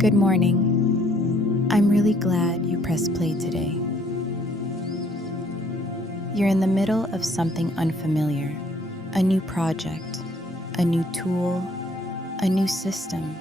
Good morning. I'm really glad you pressed play today. You're in the middle of something unfamiliar, a new project, a new tool, a new system,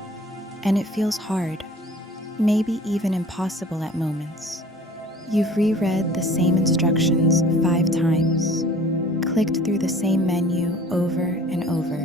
and it feels hard, maybe even impossible at moments. You've reread the same instructions 5 times, clicked through the same menu over and over,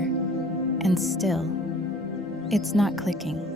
and still, it's not clicking.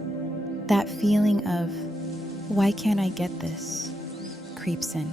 That feeling of, why can't I get this, creeps in.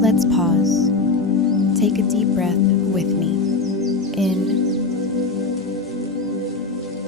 Let's pause. Take a deep breath with me. In,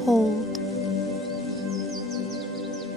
hold,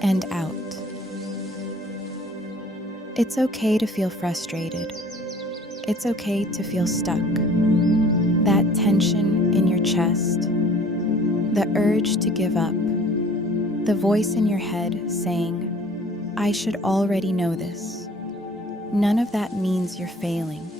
and out. It's okay to feel frustrated. It's okay to feel stuck. That tension in your chest, the urge to give up, the voice in your head saying, I should already know this. None of that means you're failing.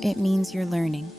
It means you're learning.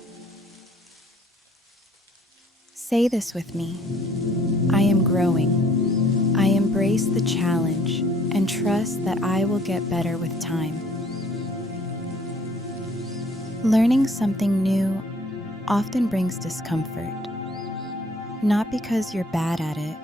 Say this with me. I am growing. I embrace the challenge and trust that I will get better with time. Learning something new often brings discomfort. Not because you're bad at it,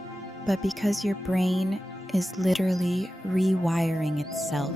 but because your brain is literally rewiring itself,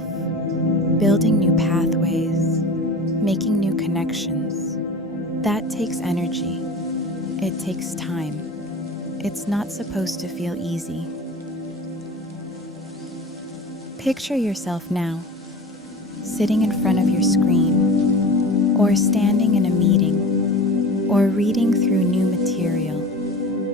building new pathways, making new connections. That takes energy. It takes time. It's not supposed to feel easy. Picture yourself now, sitting in front of your screen, or standing in a meeting, or reading through new material.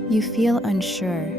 You feel unsure,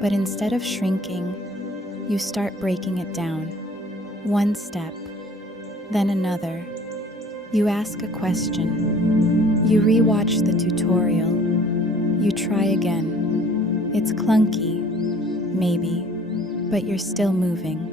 but instead of shrinking, you start breaking it down, one step, then another. You ask a question. You rewatch the tutorial. You try again. It's clunky, maybe, but you're still moving.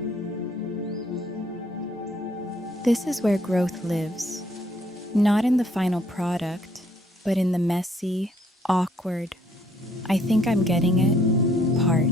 This is where growth lives, not in the final product, but in the messy, awkward, I think I'm getting it part.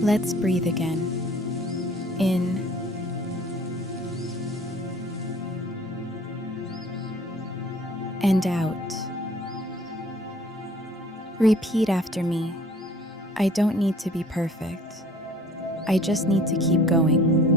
Let's breathe again. In, and out. Repeat after me. I don't need to be perfect. I just need to keep going.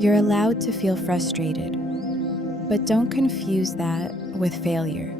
You're allowed to feel frustrated, but don't confuse that with failure.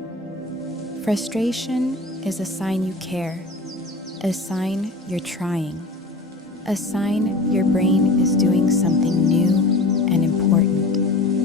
Frustration is a sign you care, a sign you're trying, a sign your brain is doing something new and important.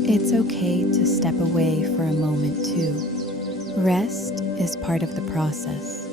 It's okay to step away for a moment too. Rest is part of the process.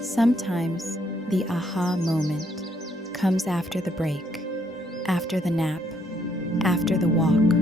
Sometimes the aha moment comes after the break, after the nap, after the walk.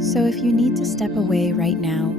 So if you need to step away right now,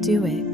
do it,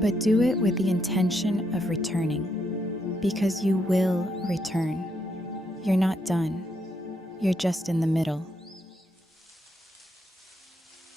but do it with the intention of returning, because you will return. You're not done. You're just in the middle.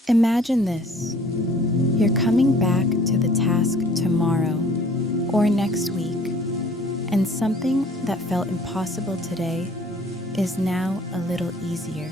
Imagine this. You're coming back to the task tomorrow or next week, and something that felt impossible today is now a little easier.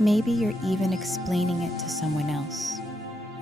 Maybe you're even explaining it to someone else.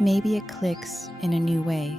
Maybe it clicks in a new way.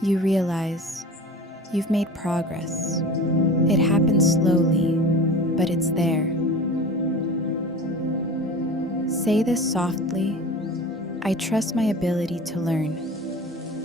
You realize you've made progress. It happens slowly, but it's there. Say this softly. I trust my ability to learn.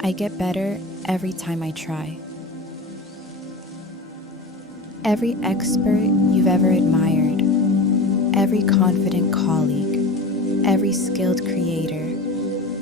I get better every time I try. Every expert you've ever admired, every confident colleague, every skilled creator,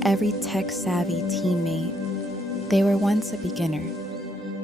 every tech-savvy teammate, they were once a beginner.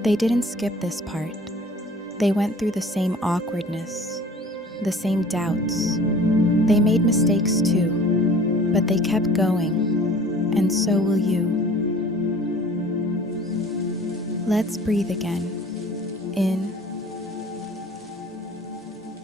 They didn't skip this part. They went through the same awkwardness, the same doubts. They made mistakes too, but they kept going, and so will you. Let's breathe again. In,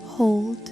hold,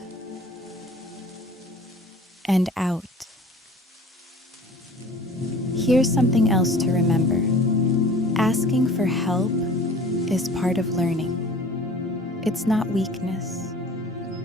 and out. Here's something else to remember. Asking for help is part of learning. It's not weakness.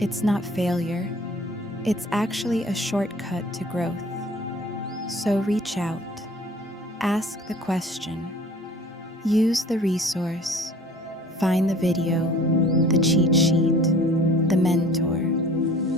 It's not failure. It's actually a shortcut to growth. So reach out. Ask the question. Use the resource. Find the video, the cheat sheet, the mentor.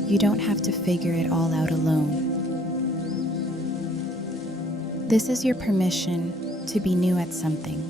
You don't have to figure it all out alone. This is your permission to be new at something,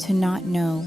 to not know,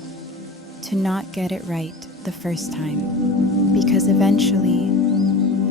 to not get it right the first time, because eventually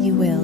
you will.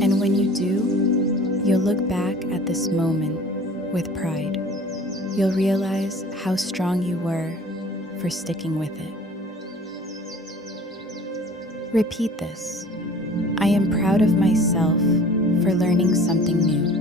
And when you do, you'll look back at this moment with pride. You'll realize how strong you were for sticking with it. Repeat this. I am proud of myself for learning something new.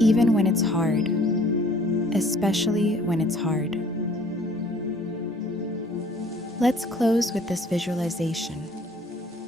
Even when it's hard, especially when it's hard. Let's close with this visualization.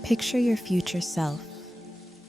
Picture your future self,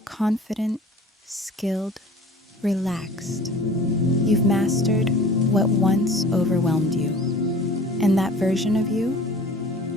confident, skilled, relaxed. You've mastered what once overwhelmed you. And that version of you,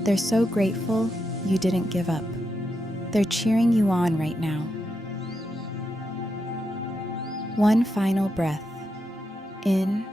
they're so grateful you didn't give up. They're cheering you on right now. One final breath. In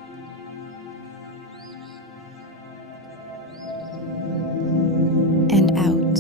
and out.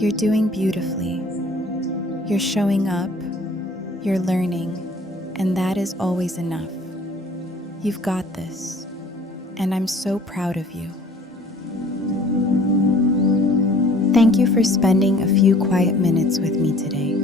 You're doing beautifully. You're showing up, you're learning, and that is always enough. You've got this, and I'm so proud of you. Thank you for spending a few quiet minutes with me today.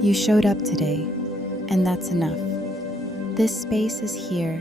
You showed up today, and that's enough. This space is here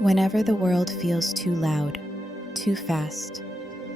whenever the world feels too loud, too fast,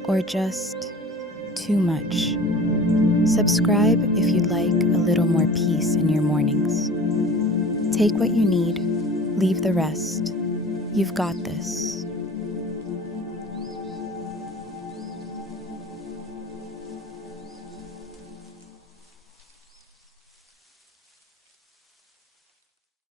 or just too much. Subscribe if you'd like a little more peace in your mornings. Take what you need, leave the rest. You've got this.